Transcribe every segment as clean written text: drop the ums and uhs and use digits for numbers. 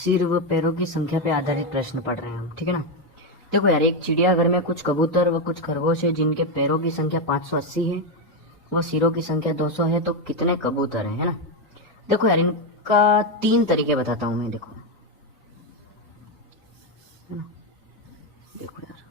सिर व पैरों की संख्या पे आधारित प्रश्न पढ़ रहे हैं हम, ठीक है ना। देखो यार, एक चिड़ियाघर में कुछ कबूतर व कुछ खरगोश है जिनके पैरों की संख्या 580 है व सिरों की संख्या 200 है, तो कितने कबूतर है ना। देखो यार, इनका 3 तरीके बताता हूं मैं, देखो है ना। देखो यार,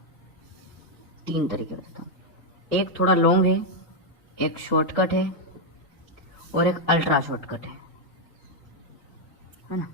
3 तरीके बताता हूँ। एक थोड़ा लॉन्ग है, एक शॉर्टकट है और एक अल्ट्रा शॉर्टकट है ना।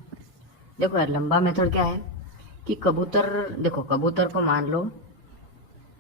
देखो यार, लंबा मेथड क्या है कि कबूतर, देखो कबूतर को मान लो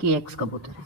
कि एक्स कबूतर है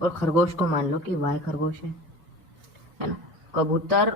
और खरगोश को मान लो कि वाई खरगोश है ना। कबूतर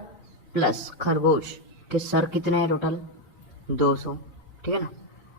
प्लस खरगोश के सर कितने हैं टोटल 200, ठीक है ना।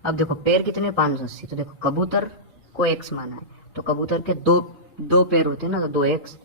अब देखो पैर कितने 580, तो देखो कबूतर को एक्स माना है तो कबूतर के दो पैर होते हैं ना, तो 2x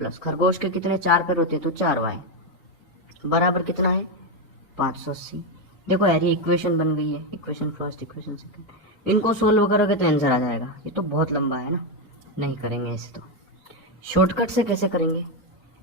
प्लस खरगोश के कितने 4 पैर होते हैं तो 4y बराबर कितना है 580। देखो यार, ये इक्वेशन बन गई है, इक्वेशन फर्स्ट इक्वेशन सेकंड। इनको सोल्व करोगे तो आंसर आ जाएगा। ये तो बहुत लंबा है ना, नहीं करेंगे ऐसे। तो शॉर्टकट से कैसे करेंगे,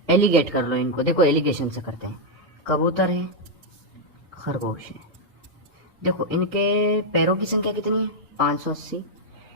एलिगेट कर लो इनको। देखो एलिगेशन से करते हैं। कबूतर है, खरगोश है, देखो इनके पैरों की संख्या कितनी है 580,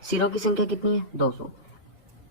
सिरों की संख्या कितनी है 200।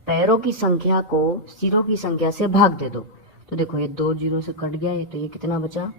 पैरों की संख्या को सिरों की संख्या से भाग दे दो, तो देखो ये 2 जीरो से कट गया है, तो ये कितना बचा,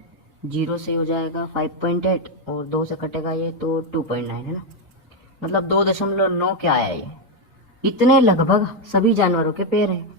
0 से हो जाएगा 5.8 और 2 से कटेगा ये तो 2.9 है ना। मतलब 2.9 क्या आया ये, इतने लगभग सभी जानवरों के पैर हैं।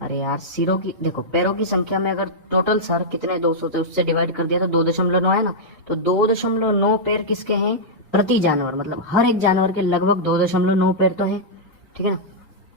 अरे यार, सिरों की देखो, पैरों की संख्या में अगर टोटल सर कितने 200 थे उससे डिवाइड कर दिया तो 2.9 है ना। तो 2.9 पैर किसके हैं प्रति जानवर, मतलब हर एक जानवर के लगभग 2.9 पैर तो है, ठीक है ना।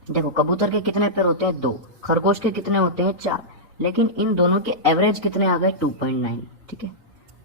देखो कबूतर के कितने पैर होते हैं 2, खरगोश के कितने होते हैं 4, लेकिन इन दोनों के एवरेज कितने आ गए 2.9, ठीक है।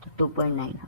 तो 2.9 आ गए,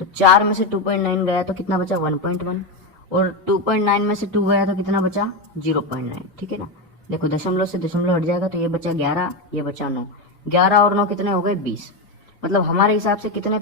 तो 4 में से 2.9 गया तो कितना बचा 1.1 और 2.9 में से 2 गया तो कितना बचा 0.9, ठीक है ना। देखो दशमलव से दशमलव हट जाएगा तो ये बचा 11, ये बचा 9, 11 और 9 कितने हो गए 20। मतलब हमारे हिसाब से कितने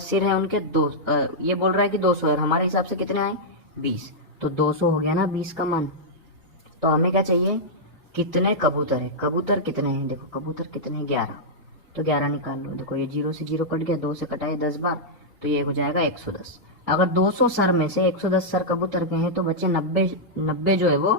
सिर हैं उनके ये बोल रहा है कि 200 है, हमारे हिसाब से कितने आए 20, तो 200 हो गया ना 20 का मान। तो हमें क्या चाहिए, कितने कबूतर है, कबूतर कितने हैं, देखो कबूतर कितने हैं 11, तो 11 निकाल लो। देखो ये 0 से 0 कट गया, 2 से कटाए 10 बार, तो ये हो जाएगा 110। अगर 200 सर में से 110 सर कबूतर के हैं तो बचे 90 जो है वो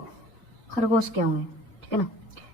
खरगोश के होंगे, ठीक है ना।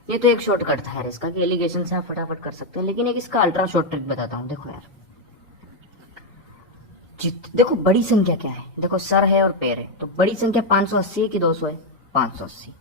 ये तो एक शॉर्टकट था यार इसका कि एलिगेशन से आप फटाफट कर सकते हैं, लेकिन एक इसका अल्ट्रा शॉर्ट ट्रिक बताता हूँ। देखो यार, देखो बड़ी संख्या क्या है, देखो सर है और पैर है, तो बड़ी संख्या 580 है कि 200 है 580,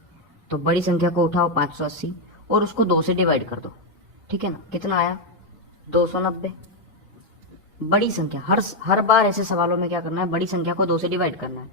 तो बड़ी संख्या को उठाओ 580 और उसको 2 से डिवाइड कर दो, ठीक है ना। कितना आया 290। बड़ी संख्या हर बार ऐसे सवालों में क्या करना है, बड़ी संख्या को 2 से डिवाइड करना है,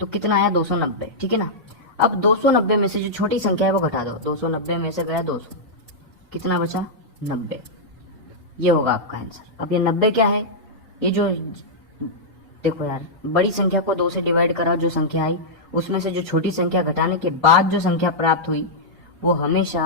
तो कितना आया 290, ठीक है ना। अब 290 में से जो छोटी संख्या है वो घटा दो, 290 में से गया 200, कितना बचा 90, ये होगा आपका आंसर। अब ये 90 क्या है, ये जो देखो यार, बड़ी संख्या को 2 से डिवाइड करा, जो संख्या आई उसमें से जो छोटी संख्या घटाने के बाद जो संख्या प्राप्त हुई वो हमेशा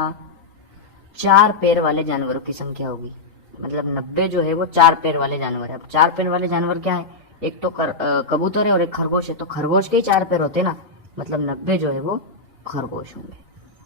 4 पैर वाले जानवरों की संख्या होगी। मतलब 90 जो है वो 4 पैर वाले जानवर है। अब 4 पैर वाले जानवर क्या है, एक तो कबूतर है और एक खरगोश है, तो खरगोश के ही 4 पैर होते हैं ना, मतलब 90 जो है वो खरगोश होंगे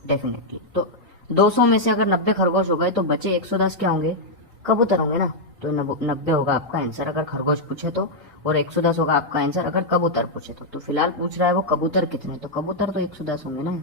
डेफिनेटली। तो 200 में से अगर 90 खरगोश हो गए तो बचे 110 क्या होंगे, कबूतर होंगे ना। तो 90 होगा आपका आंसर अगर खरगोश पूछे तो, और 110 होगा आपका आंसर अगर कबूतर पूछे तो फिलहाल पूछ रहा है वो कबूतर कितने, तो कबूतर तो 110 होंगे ना,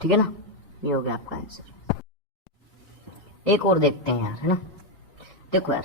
ठीक है ना। ये हो गया आपका आंसर। एक और देखते हैं यार, है ना। देखो यार,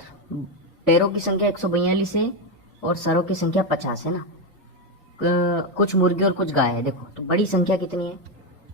पैरों की संख्या 142 है और सरों की संख्या 50 है ना। कुछ मुर्गी और कुछ गाय है। देखो तो बड़ी संख्या कितनी है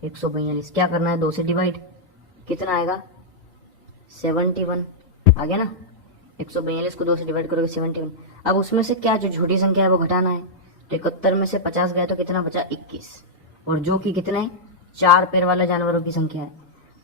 142, क्या करना है 2 से डिवाइड, कितना आएगा 71 आ गया ना। 142 को 2 से डिवाइड करोगे 71। अब उसमें से क्या जो छोटी संख्या है वो घटाना है, तो 71 में से 50 गया तो कितना बचा 21, और जो कि कितने 4 पैर वाला जानवरों की संख्या है।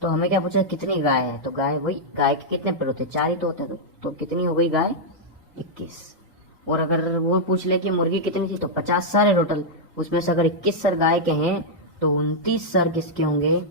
तो हमें क्या पूछा कितनी गाय है, तो गाय वही, गाय के कितने पैर होते हैं 4 ही तो होते हैं, तो कितनी हो गई गाय 21। और अगर वो पूछ ले कि मुर्गी कितनी थी तो 50 सर है टोटल, उसमें से अगर 21 सर गाय के हैं तो 29 सर किसके होंगे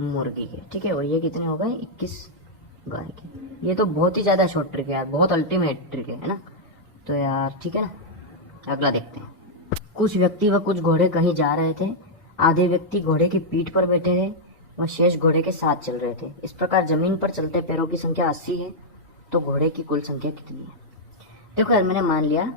मुर्गी के, ठीक है। और ये कितने हो गए 21 गाय के। ये तो बहुत ही ज्यादा शॉर्ट ट्रिक है यार, बहुत अल्टीमेट ट्रिक है ना। तो यार ठीक है ना, अगला देखते हैं। कुछ व्यक्ति व कुछ घोड़े कहीं जा रहे थे, आधे व्यक्ति घोड़े की पीठ पर बैठे थे व शेष घोड़े के साथ चल रहे थे। इस प्रकार जमीन पर चलते पैरों की संख्या 80 है, तो घोड़े की कुल संख्या कितनी है। देखो यार, मैंने मान लिया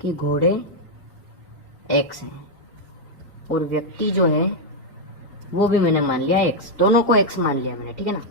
कि घोड़े एक्स हैं और व्यक्ति जो है वो भी मैंने मान लिया एक्स, दोनों को एक्स मान लिया मैंने, ठीक है ना।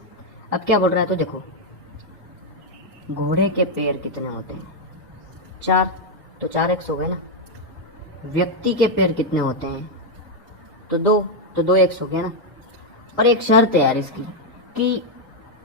अब क्या बोल रहा है, तो देखो घोड़े के पैर कितने होते हैं, 4, तो 4x हो गए ना। व्यक्ति के पैर कितने होते हैं, तो 2, तो 2x हो गया ना। और एक शर्त है यार इसकी कि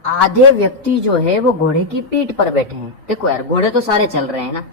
आधे व्यक्ति जो है वो घोड़े की पीठ पर बैठे हैं। देखो यार घोड़े तो सारे चल रहे हैं ना,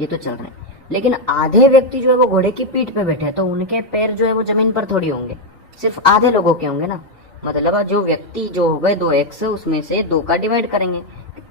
ये तो चल रहे हैं, लेकिन आधे व्यक्ति जो है वो घोड़े की पीठ पे बैठे हैं, तो उनके पैर जो है वो जमीन पर थोड़ी होंगे, सिर्फ आधे लोगों के होंगे ना। मतलब जो व्यक्ति जो हो गए 2x, उसमें से 2 का डिवाइड करेंगे।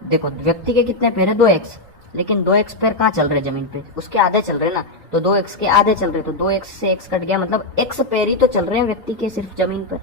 देखो व्यक्ति के कितने पैर है, 2x, लेकिन 2x पैर कहाँ चल रहे हैं, जमीन पे, उसके आधे चल रहे हैं ना, तो 2x के आधे चल रहे हैं, तो 2x से x कट गया, मतलब x पैर ही तो चल रहे हैं व्यक्ति के सिर्फ जमीन पर,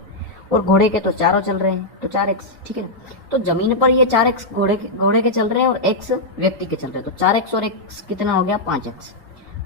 और घोड़े के तो चारों चल रहे हैं, तो 4x, ठीक है ना। तो जमीन पर ये 4x घोड़े के चल रहे हैं और x व्यक्ति के चल रहे हैं, तो 4x और x कितना हो गया, 5x।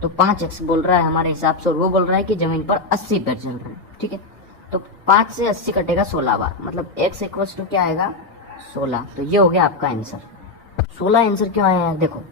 तो 5x बोल रहा है हमारे हिसाब से, और वो बोल रहा है कि जमीन पर 80 पैर चल रहे हैं, ठीक है। तो 5 से 80 कटेगा 16 बार, मतलब x इक्वल्स टू क्या आएगा, 16। तो ये हो गया आपका आंसर। 16 आंसर क्यों आया है, देखो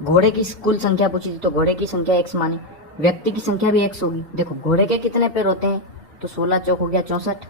घोड़े की कुल संख्या पूछी थी, तो घोड़े की संख्या x मानी, व्यक्ति की संख्या भी x होगी। देखो घोड़े के कितने पैर होते हैं, तो 16 चौक हो गया 64,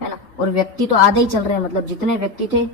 है ना। और व्यक्ति तो आधे ही चल रहे हैं, मतलब जितने व्यक्ति थे,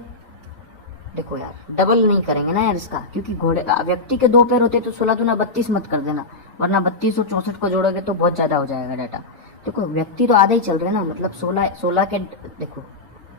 देखो यार डबल नहीं करेंगे ना यार इसका, क्योंकि घोड़े व्यक्ति के 2 पैर होते हैं, तो 16 दूना 32 मत कर देना, वरना 32 और 64 को जोड़ोगे तो बहुत ज्यादा हो जाएगा डाटा। देखो व्यक्ति तो आधे ही चल रहे हैं ना, मतलब 16 के, देखो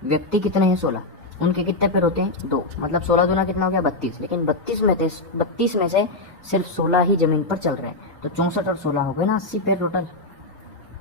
व्यक्ति कितने हैं, 16, उनके कितने पैर होते हैं, 2, मतलब 16 दूना कितना हो गया, 32, लेकिन 32 में से सिर्फ 16 ही जमीन पर चल रहे हैं, तो 64 और 16 हो गए ना 80 पैर टोटल,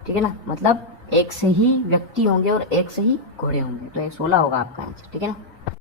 ठीक है ना। मतलब एक से ही व्यक्ति होंगे और एक से ही घोड़े होंगे, तो ये 16 होगा आपका आंसर, ठीक है ना।